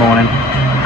morning,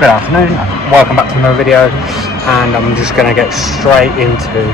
good afternoon, welcome back to another video, and I'm just going to get straight into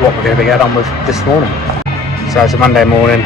what we're going to be getting on with this morning. So it's a Monday morning.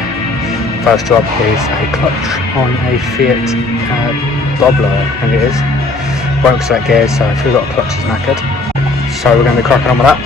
First job is a clutch on a Fiat Doblo, I think it is. Won't select gears, so if you've got a clutch is knackered. So we're going to be cracking on with that.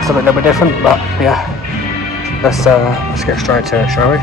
It's a little bit different, but yeah, let's get straight to it, shall we?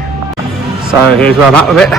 So here's where I'm at with it.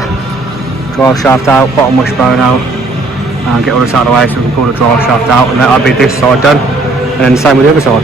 Drive shaft out, bottom wishbone out, and get all this out of the way so we can pull the drive shaft out, and that'll be this side done, and then the same with the other side.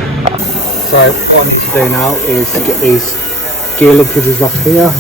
So what I need to do now is get these gear linkages off here,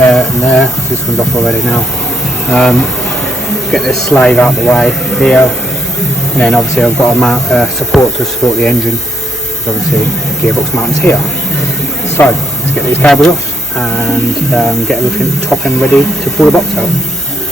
there and there. This one's off already now. Get this slave out the way here, and then obviously I've got to mount support to support the engine. Obviously gearbox mounts here. So let's get these cables off and get everything top end ready to pull the box out.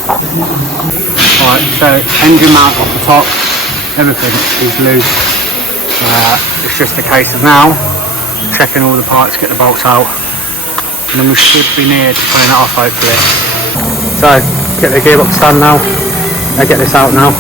Alright, so engine mount off the top, everything is loose. It's just a case of now checking all the parts, get the bolts out, and then we should be near to pulling it off hopefully. So get the gearbox done now, get this out now.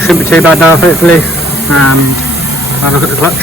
Shouldn't be too bad now hopefully, and have a look at the clutch.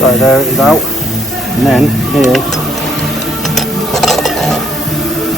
So there it is out, and then here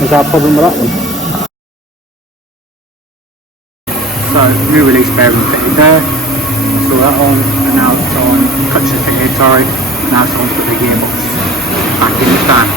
is our problem with that one. So new release bearing fitted there, saw that on, and now it's on, clutch is fitted, sorry, now it's on to put the gearbox back in the stand.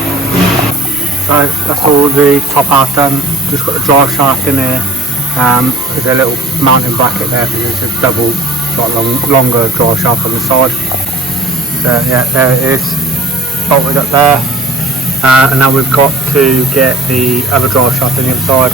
So that's all the top half done, just got the drive shaft in here. There's a little mounting bracket there because it's a double, like longer drive shaft on the side. So yeah, there it is, bolted up there. And now we've got to get the other drive shaft on the other side,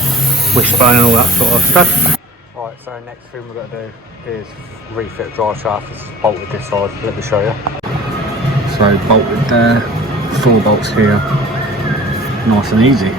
wishbone and all that sort of stuff. Right, so next thing we've got to do is refit the drive shaft. It's bolted this side, let me show you. So bolted there, 4 bolts here, nice and easy.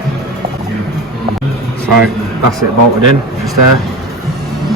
So that's it bolted in, just there.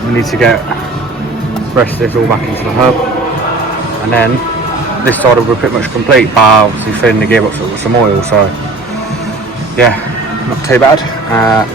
We need to get the rest of this all back into the hub, and then this side will be pretty much complete, but obviously filling the gearbox up with some oil, so yeah, not too bad.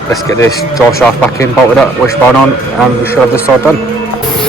Let's get this drive shaft back in, bolted up, wishbone on, and we should have this side done.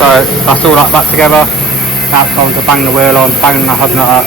So that's all that back together. Now it's time to bang the wheel on, bang the hub nut up,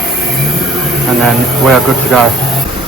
and then we're good to go.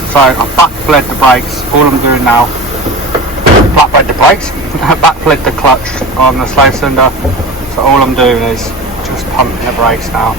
So I've backfled the brakes. All I'm doing now, backfled the brakes, backfled the clutch on the slave cylinder. So all I'm doing is just pumping the brakes now.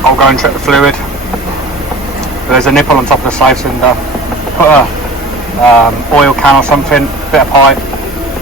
I'll go and check the fluid. There's a nipple on top of the slave cylinder. Put a oil can or something, bit of pipe,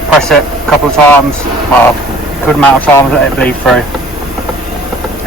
press it a couple of times, well, a good amount of times, let it bleed through.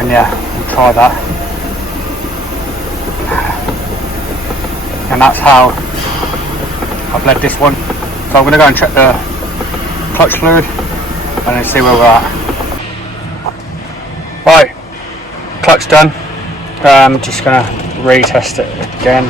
And yeah, we'll try that. And that's how I've led this one. So I'm going to go and check the clutch fluid and then see where we're at. Right, clutch done. Just going to retest it again,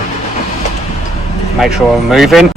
make sure I'm moving.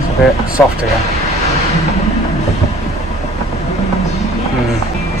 It's a bit soft again.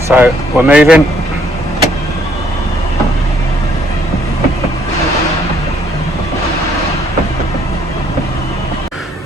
So we're moving.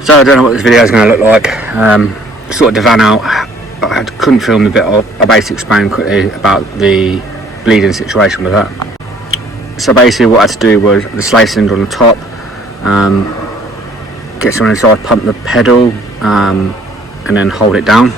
So I don't know what this video is going to look like. Sorted the van out. I couldn't film the bit I basically explained quickly about the bleeding situation with that. So basically what I had to do was the slave cylinder on the top, get someone inside, pump the pedal, and then hold it down.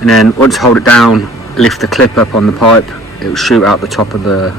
And then once you hold it down, lift the clip up on the pipe, it will shoot out the top of the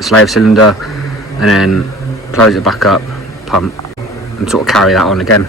slave cylinder, and then close it back up, pump, and sort of carry that on again.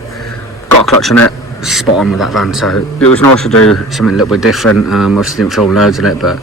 Got a clutch on it, spot on with that van, so it was nice to do something a little bit different. Obviously didn't film loads in it, but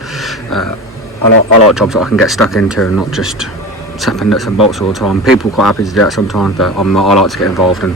I like jobs that I can get stuck into and not just tapping nuts and bolts all the time. People are quite happy to do that sometimes, but I'm not. I like to get involved and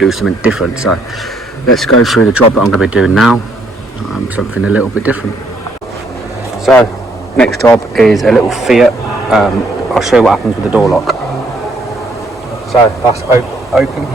do something different. So let's go through the job that I'm going to be doing now, something a little bit different. So next job is a little Fiat. I'll show you what happens with the door lock. So that's open.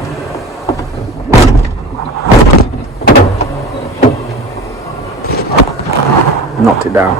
Knocked it down.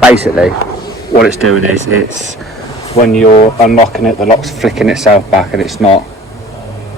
Basically what it's doing is it's when you're unlocking it, the lock's flicking itself back and it's not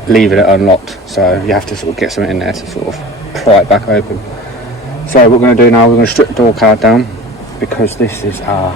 leaving it unlocked, so you have to sort of get something in there to sort of pry it back open. So what we're going to do now, we're going to strip the door card down, because this is our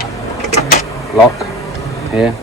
lock here.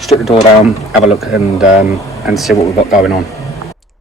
Strip the door down, have a look, and see what we've got going on.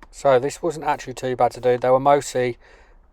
So this wasn't actually too bad to do. They were mostly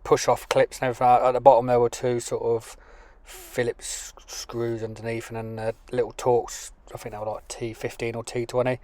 push-off clips and everything. At the bottom there were two sort of Phillips screws underneath, and then little Torx, I think they were like T15 or T20.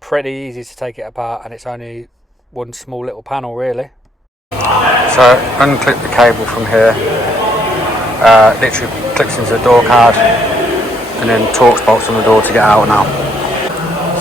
Pretty easy to take it apart, and it's only one small little panel really. So unclip the cable from here, literally clips into the door card, and then Torx bolts on the door to get out now.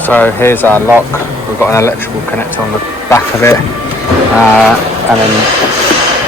So here's our lock. We've got an electrical connector on the back of it, and then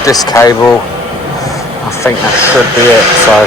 this cable, I think that should be it. So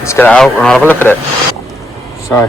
let's get it out and have a look at it. So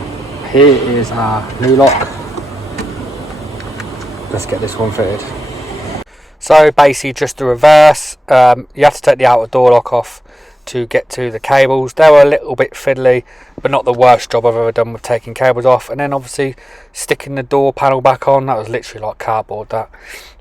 here is our new lock. Let's get this one fitted. So basically just the reverse. You have to take the outer door lock off to get to the cables. They were a little bit fiddly, but not the worst job I've ever done with taking cables off. And then obviously sticking the door panel back on, that was literally like cardboard, that.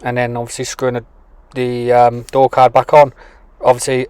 And then obviously screwing the door card back on. Obviously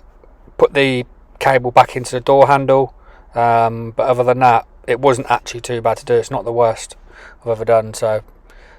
put the cable back into the door handle, but other than that, it wasn't actually too bad to do. It's not the worst I've ever done. So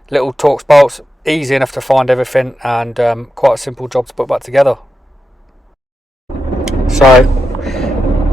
little Torx bolts, easy enough to find everything, and quite a simple job to put back together. So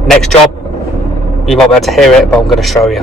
next job, you might be able to hear it, but I'm going to show you.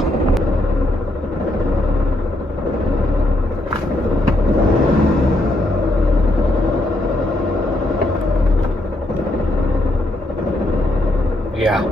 Yeah,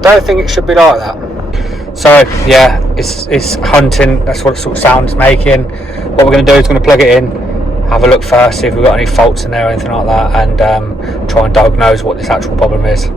don't think it should be like that. So yeah, it's hunting. That's what sort of sound it's making. What we're going to do is going to plug it in, have a look first, see if we've got any faults in there or anything like that, and try and diagnose what this actual problem is.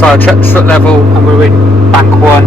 So I checked the strut level, and we're in bank 1,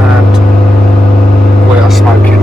and we are smoking.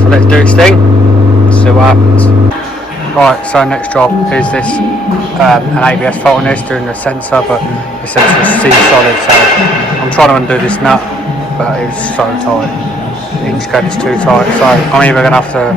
So let's do its thing, see what happens. Right, so next job is this, an ABS fault on this, doing the sensor, but the sensor is C solid, so I'm trying to undo this nut, but it's so tight. The inch code is too tight, so I'm either going to have to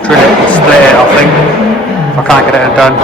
drill it and split it, I think, if I can't get it undone,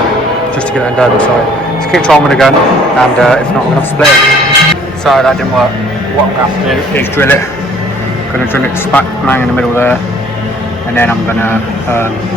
just to get it undone. So let's keep trying with the gun, and if not, we're going to have to split it. So that didn't work. What I'm going to have to do is drill it. I'm going to drill it smack bang in the middle there, and then I'm going to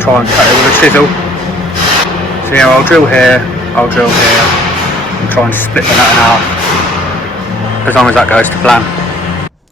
try and cut it with a chisel. So yeah, I'll drill here, and try and split the nut in half, as long as that goes to plan.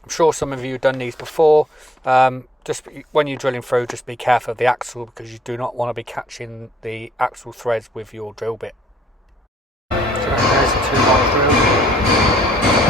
I'm sure some of you have done these before. Just when you're drilling through, just be careful of the axle, because you do not want to be catching the axle threads with your drill bit. So there's a 2-mile drill.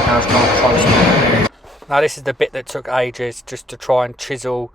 Now it's trying to split it. Now this is the bit that took ages, just to try and chisel,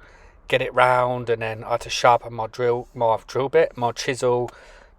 get it round, and then I had to sharpen my drill bit, my chisel,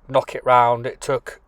knock it round. It took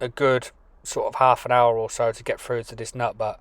a good sort of half an hour or so to get through to this nut, but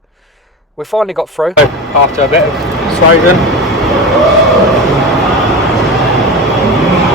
we finally got through. After a bit of persuasion,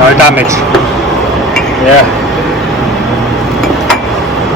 no damage. Yeah.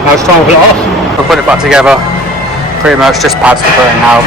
Now it's time to pull it off. We'll put it back together. Pretty much just pads to put in now.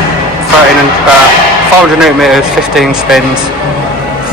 500 newton meters, 15 spins,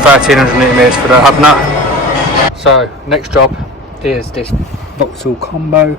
1300 newton meters for the hub nut. So next job is this Vauxhall combo.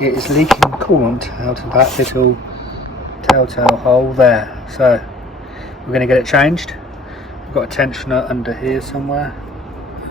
It is leaking coolant out of that little telltale hole there. So we're going to get it changed. We've got a tensioner under here somewhere.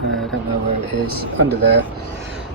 I don't know where it is. Under there.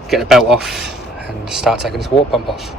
Get the belt off and start taking this water pump off.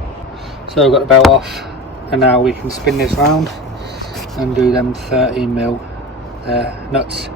So we've got the belt off, and now we can spin this round and do them 13mm nuts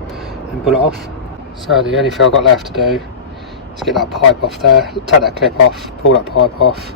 and pull it off. So the only thing I've got left to do is get that pipe off there, take that clip off, pull that pipe off,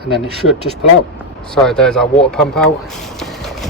and then it should just pull out. So there's our water pump out.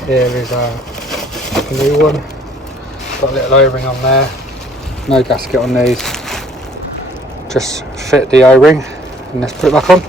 Here is our new one. Got a little O-ring on there. No gasket on these. Just fit the O-ring and let's put it back on.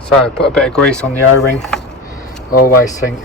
So put a bit of grease on the O-ring. I always think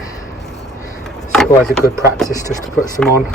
it's always a good practice just to put some on.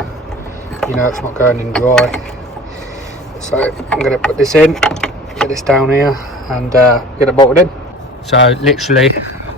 You know it's not going in dry. So I'm going to put this in, get this down here, and get it bolted in. So literally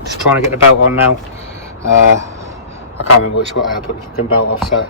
just trying to get the belt on now. I can't remember which way I put the fucking belt off, so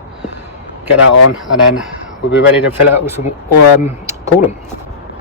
get that on and then we'll be ready to fill it up with some coolant.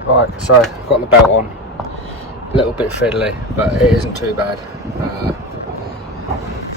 Right, so got the belt on, a little bit fiddly, but it isn't too bad.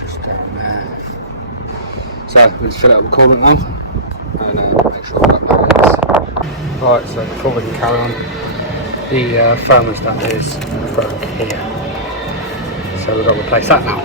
Just down there. So we'll just fill it up with coolant now and make sure we've got no leaks. Right, so before we can carry on, the thermostat is broke here, so we've got to replace that now.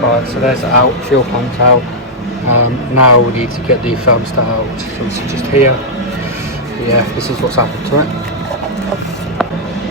Right, so there's the out, fuel pump's out. Now we need to get the thermostat out, so it's just here. Yeah, this is what's happened to it.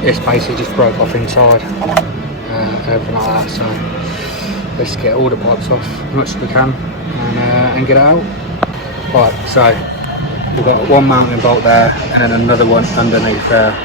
It's basically just broke off inside, everything like that, so let's get all the pipes off as much as we can and get it out. Right, so we've got one mounting bolt there and then another one underneath there.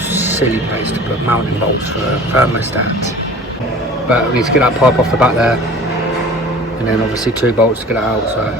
Silly place to put mounting bolts for a thermostat. But we need to get that pipe off the back there, and then obviously 2 bolts to get it out. So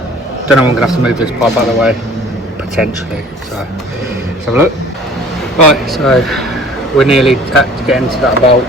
don't know, I'm gonna have to move this pipe out of the way potentially. So let's have a look. Right, so we're nearly at getting to that bolt.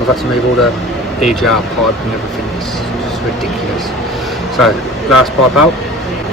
We've had to move all the EGR pipe and everything. It's just ridiculous. So last pipe out.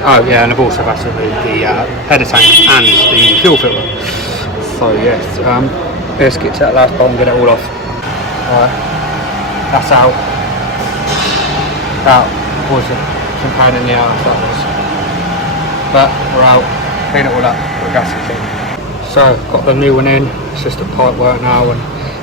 Oh yeah, and I've also had to move the header tank and the fuel filter. So yes, let's get to that last bolt and get it all off. That's out. That was some pain in the arse, that was. But we're out, clean it all up, put a gasket in. So, got the new one in, it's just a pipe work now and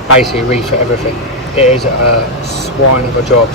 basically refit everything. It is a swine of a job.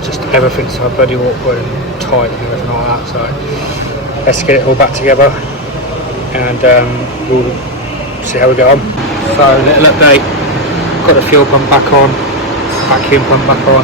Just everything's so bloody awkward and tight and everything like that. So, let's get it all back together and we'll see how we get on. So, little update, got the fuel pump back on. Vacuum pump back on.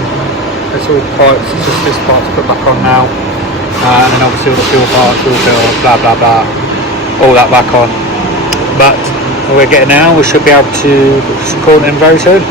It's all pipes, it's just this part to put back on now. And then obviously all the fuel parts, fuel filter, blah blah blah, all that back on. But we're getting there, we should be able to put some coolant in very soon.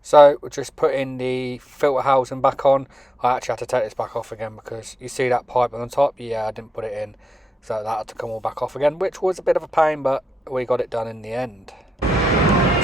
So we're just putting the filter housing back on. I actually had to take this back off again because you see that pipe on the top? Yeah, I didn't put it in. So that had to come all back off again, which was a bit of a pain, but we got it done in the end.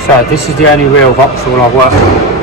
So this is the only real Vauxhall I've worked on.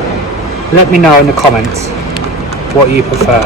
Let me know in the comments what you prefer,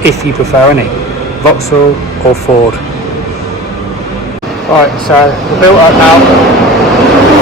if you prefer any, Vauxhall or Ford. Right, so we're built up now,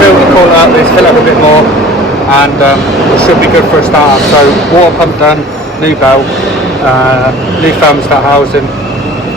built the coolant up, let's fill up a bit more and it should be good for a start. So water pump done, new belt, new thermostat housing,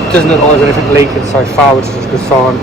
doesn't look like there's anything leaking so far, which is a good sign.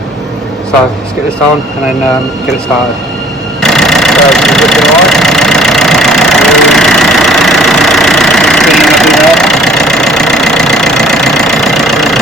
So let's get this on and then get it started. So it's looking alright.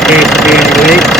Appears to be in the leaks.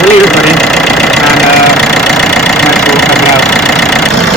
We'll leave it running and make sure we'll check it out.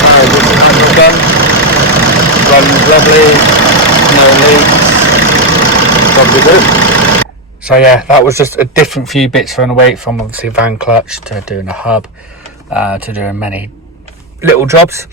So this is how it's done. Runs lovely, no leaks, probably good. So yeah, that was just a different few bits for an weight, from obviously van clutch to doing a hub to doing many little jobs.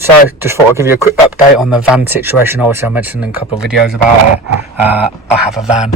So just thought I'd give you a quick update on the van situation. Obviously I mentioned in a couple of videos about it. I have a van,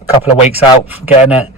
a couple of weeks out for getting it.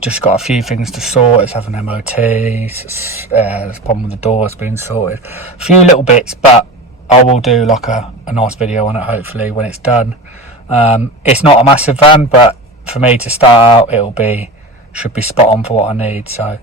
Just got a few things to sort. It's having MOT, there's a problem with the doors being sorted, a few little bits, but I will do like a nice video on it hopefully when it's done. It's not a massive van, but for me to start out should be spot on for what I need. So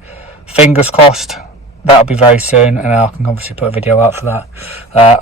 fingers crossed. That'll be very soon and I can obviously put a video out for that.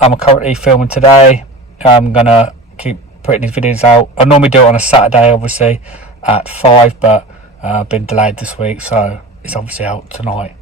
I'm currently filming today. I'm gonna keep putting these videos out. I normally do it on a Saturday obviously at 5, but I've been delayed this week, so it's obviously out tonight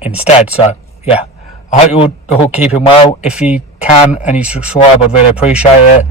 instead. So yeah, I hope you're all keeping well. If you can and you subscribe, I'd really appreciate it.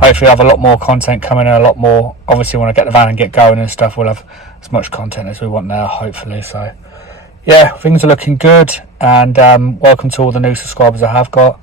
Hopefully I have a lot more content coming in, a lot more. Obviously when I get the van and get going and stuff, we'll have as much content as we want now, hopefully. So yeah, things are looking good, and welcome to all the new subscribers I have got.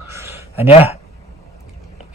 And yeah,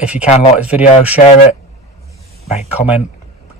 if you can like this video, share it, make a comment.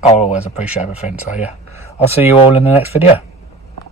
I'll always appreciate everything. So yeah, I'll see you all in the next video.